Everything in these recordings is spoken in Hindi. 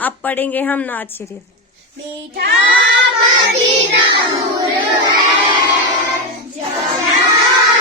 अब पढ़ेंगे हम नात शरीफ। मीठा मदीना नूर है, जाना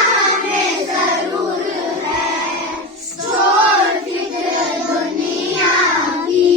हमें जरूर है, छोड़ फिक्र दुनिया की,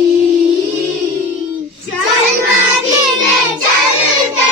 चल मदीने चलते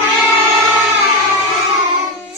हैं,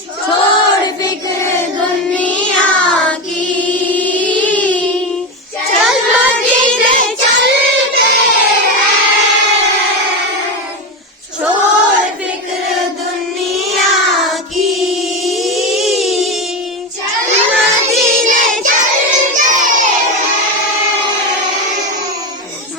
छोड़ फिक्र दुनिया की, चल मदीने चलते हैं, छोड़ फिक्र दुनिया की, चल मदीने चलते हैं,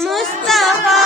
मुस्तफा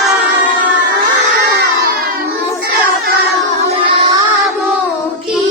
मुस्तफा गुलामों की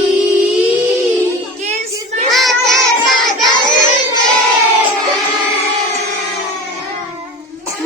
किस्मत बदलते हैं,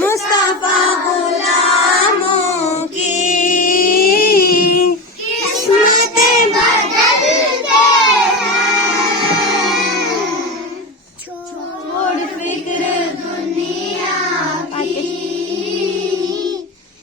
मुस्तफा गुलामों की किस्मतें बदलते हैं, छोड़ फिक्र दुनिया की,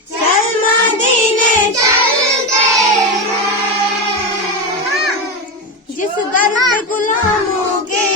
चल मदीने चलते हैं, जिस दर पे गुलामों के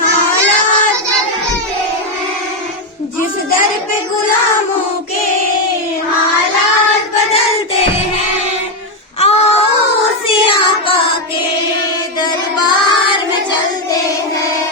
हालात, बदलते हैं, जिस दर पे गुलामों के हालात बदलते हैं, आओ उसी आका के दरबार में चलते हैं,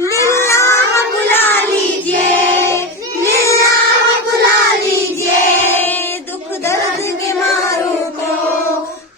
लिल्लाह बुला लीजिए, लिल्लाह बुला लीजिए, दुख दर्द के मारों को,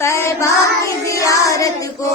तैबा की जियारत को,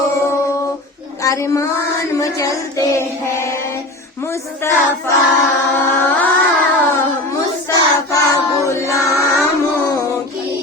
अरमान में चलते हैं, मुस्तफा मुस्तफा गुलामों की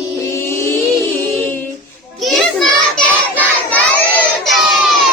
किस्मतें बदलते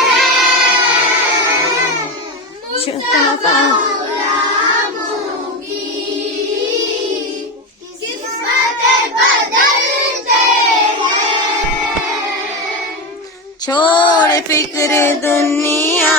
हैं, मुस्तफा गुलामों की किस्मतें बदलते हैं, छोड़ फिक्र दुनिया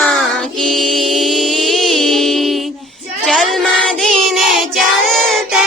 की, चल मदीने चलते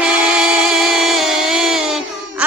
हैं।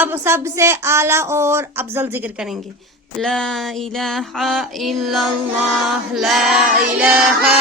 अब सबसे आला और अफजल जिक्र करेंगे। ला इलाहा इल्लल्लाह, ला इलाहा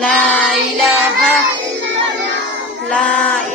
ला इलाहा ला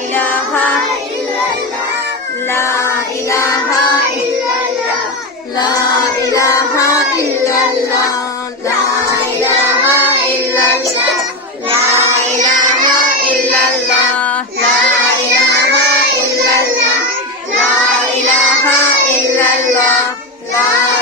इलाहा ला इलाहा ला इलाहा इल्लल्लाह, ला इलाहा इल्लल्लाह, ला इलाहा इल्लल्लाह, ला इलाहा इल्लल्लाह, ला इलाहा इल्लल्लाह, ला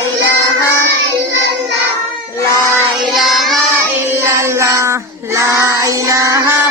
इलाहा ला इलाहा इल्लल्लाह, ला इलाहा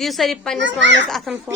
दूसरी पन्नीस पानस अथन फो।